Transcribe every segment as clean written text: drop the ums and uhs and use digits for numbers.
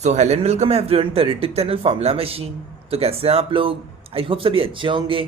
So hello and welcome everyone to YouTube channel formula machine. तो कैसे हैं आप लोग? आई होप सभी अच्छे होंगे।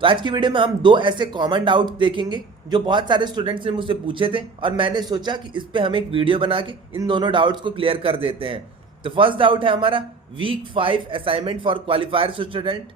तो आज की वीडियो में हम दो ऐसे कॉमन डाउट्स देखेंगे जो बहुत सारे स्टूडेंट्स ने मुझसे पूछे थे और मैंने सोचा कि इस पे हम एक वीडियो बना के इन दोनों डाउट्स को क्लियर कर देते हैं। तो फर्स्ट डाउट है हमारा week 5 assignment for qualifier student.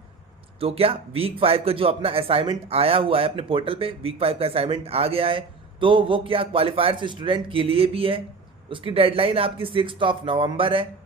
तो क्या वीक 5 का जो अपना असाइनमेंट आया हुआ है अपने पोर्टल पे, वीक 5 का असाइनमेंट आ गया है, तो वो क्या क्वालिफायर स्टूडेंट के लिए भी है? उसकी डेडलाइन आपकी 6 नवंबर है।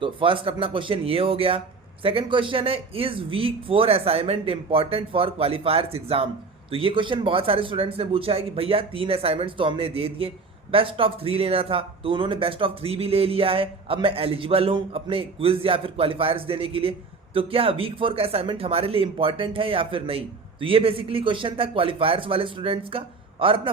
तो फर्स्ट अपना क्वेश्चन ये हो गया। सेकंड क्वेश्चन है is weak 4 assignment important for क्वालिफायर्स exam. तो ये क्वेश्चन बहुत सारे स्टूडेंट्स ने पूछा है कि भैया 3 असाइनमेंट्स तो हमने दे दिए, बेस्ट ऑफ 3 लेना था, तो उन्होंने बेस्ट ऑफ 3 भी ले लिया है, अब मैं एलिजिबल हूँ अपने क्विज या फिर क्वालिफायर्स देने के लिए, तो क्या वीक 4 का असाइनमेंट हमारे लिए इंपॉर्टेंट है या फिर नहीं? तो ये बेसिकली क्वेश्चन था क्वालिफायर्स वाले स्टूडेंट्स का, और अपना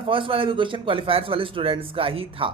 फर्स्ट वाला भी क्वेश्चन क्वालिफायर्स वाले स्टूडेंट्स का ही था,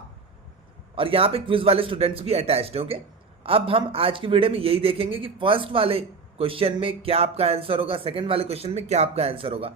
और यहाँ पे क्विज वाले स्टूडेंट्स भी अटैच्ड है। ओके, अब हम आज की वीडियो में यही देखेंगे कि फर्स्ट वाले क्वेश्चन में क्या आपका आंसर होगा, सेकंड वाले क्वेश्चन में क्या आपका आंसर होगा।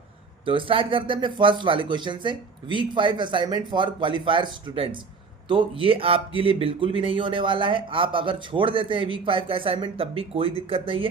तो स्टार्ट करते हैं अपने फर्स्ट वाले क्वेश्चन से। Week 5 assignment for qualifier students, तो ये आपके लिए बिल्कुल भी नहीं होने वाला है। आप अगर छोड़ देते हैं वीक 5 का असाइनमेंट तब भी कोई दिक्कत नहीं है,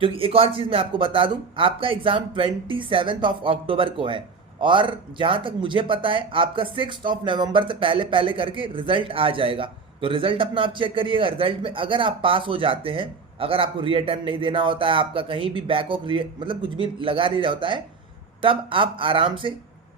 क्योंकि एक और चीज़ मैं आपको बता दूं, आपका एग्जाम 27 अक्टूबर को है, और जहाँ तक मुझे पता है आपका 6 नवंबर से पहले पहले करके रिजल्ट आ जाएगा। तो रिजल्ट अपना आप चेक करिएगा। रिजल्ट में अगर आप पास हो जाते हैं, अगर आपको री अटेम्प्ट नहीं देना होता है, आपका कहीं भी बैक ऑफ मतलब कुछ भी लगा नहीं होता है, तब आप आराम से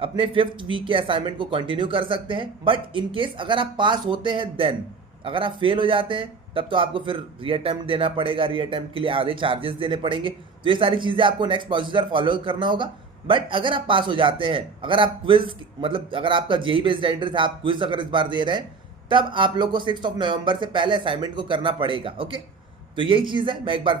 अपने 5th वीक के असाइनमेंट को कंटिन्यू कर सकते हैं। बट इन केस अगर आप पास होते हैं देन, अगर आप फेल हो जाते हैं तब तो आपको फिर री अटेम्प्ट देना पड़ेगा, री अटेम्प्ट के लिए आधे चार्जेस देने पड़ेंगे। तो ये सारी चीज़ें आपको नेक्स्ट प्रोसीजर फॉलो करना होगा। बट अगर आप पास हो जाते हैं, अगर आप क्विज मतलब अगर आपका जेई बेस्ड एंट्री था, आप क्विज अगर इस बार दे रहे हैं, तब आप लोग को 6 नवंबर से पहले असाइनमेंट को करना पड़ेगा। ओके, तो यही चीज़ है, मैं एक बार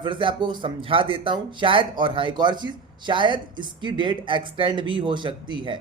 फिर से आपको समझा देता हूँ शायद। और हाँ, एक और चीज़, शायद इसकी डेट एक्सटेंड भी हो सकती है,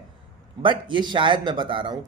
बट ये शायद मैं बता रहा हूँ।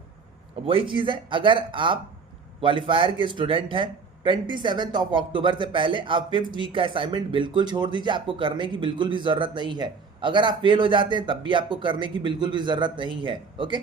वही चीज़ है, अगर आप क्वालिफायर के स्टूडेंट हैं 27 अक्टूबर से पहले आप 5th वीक का असाइनमेंट बिल्कुल छोड़ दीजिए, आपको करने की बिल्कुल भी ज़रूरत नहीं है। अगर आप फेल हो जाते हैं तब भी आपको करने की बिल्कुल भी ज़रूरत नहीं है। ओके,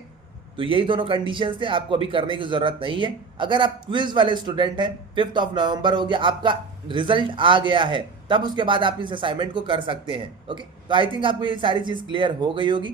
तो यही दोनों कंडीशंस थे, आपको अभी करने की ज़रूरत नहीं है। अगर आप क्विज वाले स्टूडेंट हैं, 5 नवंबर हो गया, आपका रिजल्ट आ गया है, तब उसके बाद आप इस असाइनमेंट को कर सकते हैं। ओके, तो आई थिंक आपको ये सारी चीज़ क्लियर हो गई होगी।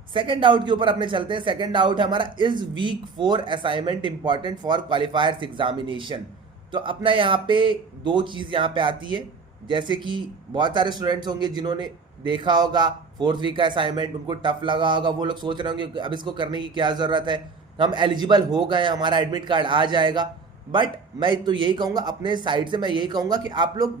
सेकंड डाउट के ऊपर अपने चलते हैं। सेकंड डाउट है हमारा is weak 4 assignment important for क्वालिफायर्स examination. तो अपना यहाँ पे दो चीज़ यहाँ पे आती है, जैसे कि बहुत सारे स्टूडेंट्स होंगे जिन्होंने देखा होगा 4th वीक का असाइनमेंट, उनको टफ लगा होगा, वो लोग सोच रहे होंगे कि अब इसको करने की क्या ज़रूरत है, हम एलिजिबल हो गए, हमारा एडमिट कार्ड आ जाएगा। बट मैं तो यही कहूँगा, अपने साइड से मैं यही कहूँगा कि आप लोग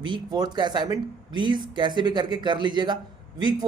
वीक 4 का असाइनमेंट प्लीज़ कैसे भी करके कर लीजिएगा। वीक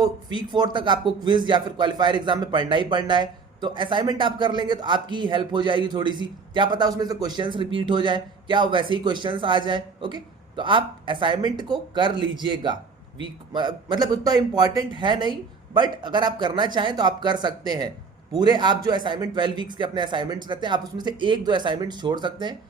4 तक आपको क्विज या फिर क्वालिफायर एग्जाम में पढ़ना ही पढ़ना है, तो असाइनमेंट आप कर लेंगे तो आपकी हेल्प हो जाएगी थोड़ी सी। क्या पता उसमें से क्वेश्चंस रिपीट हो जाए, क्या वैसे ही क्वेश्चंस आ जाए। ओके, तो आप असाइनमेंट को कर लीजिएगा। वीक मतलब उतना इंपॉर्टेंट है नहीं, बट अगर आप करना चाहें तो आप कर सकते हैं। पूरे आप जो असाइनमेंट 12 वीक्स के अपने असाइनमेंट्स रहते हैं, आप उसमें से 1-2 असाइनमेंट्स छोड़ सकते हैं।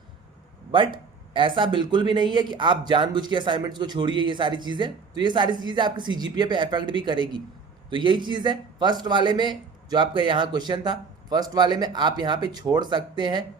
बट ऐसा बिल्कुल भी नहीं है कि आप जानबूझ के असाइनमेंट्स को छोड़िए। ये सारी चीज़ें, तो ये सारी चीज़ें आपके सीजीपीए पे इफेक्ट भी करेगी। तो यही चीज़ है, फर्स्ट वाले में जो आपका यहाँ क्वेश्चन था, फर्स्ट वाले में आप यहाँ पे छोड़ सकते हैं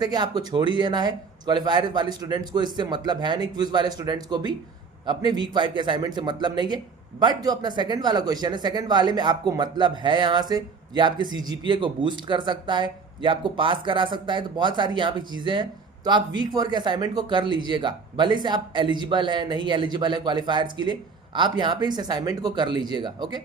कि आपको छोड़ ही देना है। क्वालिफायर वाले स्टूडेंट्स को इससे मतलब है नहीं, क्विज वाले स्टूडेंट्स को भी अपने वीक 5 के असाइनमेंट से मतलब नहीं है। बट जो अपना सेकंड वाला क्वेश्चन है, सेकंड वाले में आपको मतलब है यहाँ से, या आपके सीजीपीए को बूस्ट कर सकता है या आपको पास करा सकता है। तो बहुत सारी यहाँ पे चीज़ें हैं, तो आप वीक 4 के असाइनमेंट को कर लीजिएगा। भले से आप एलिजिबल हैं नहीं एलिजिबल है क्वालिफायर्स के लिए, आप यहाँ पे इस असाइनमेंट को कर लीजिएगा। ओके,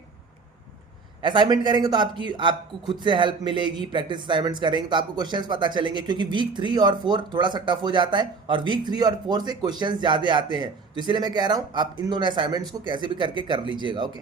असाइनमेंट करेंगे तो आपको खुद से हेल्प मिलेगी। प्रैक्टिस असाइनमेंट्स करेंगे तो आपको क्वेश्चंस पता चलेंगे, क्योंकि वीक 3 और 4 थोड़ा सा टफ हो जाता है, और वीक 3 और 4 से क्वेश्चंस ज़्यादा आते हैं। तो इसलिए मैं कह रहा हूँ आप इन दोनों असाइनमेंट्स को कैसे भी करके कर लीजिएगा। ओके,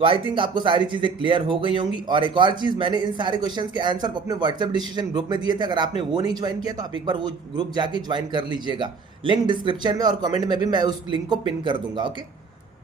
तो आई थिंक आपको सारी चीज़ें क्लियर हो गई होंगी। और एक और चीज़, मैंने इन सारे क्वेश्चंस के आंसर अपने व्हाट्सएप डिस्कशन ग्रुप में दिए थे, अगर आपने वो नहीं ज्वाइन किया तो आप एक बार वो ग्रुप जाके ज्वाइन कर लीजिएगा। लिंक डिस्क्रिप्शन में और कमेंट में भी मैं उस लिंक को पिन कर दूंगा। ओके,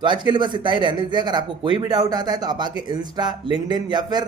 तो आज के लिए बस इतना ही रहने दीजिए। अगर आपको कोई भी डाउट आता है तो आप आके इंस्टा, लिंक्डइन या फिर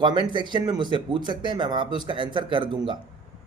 कमेंट सेक्शन में मुझसे पूछ सकते हैं, मैं वहाँ पे उसका आंसर कर दूंगा।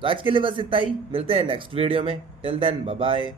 तो आज के लिए बस इतना ही, मिलते हैं नेक्स्ट वीडियो में। Till then bye bye.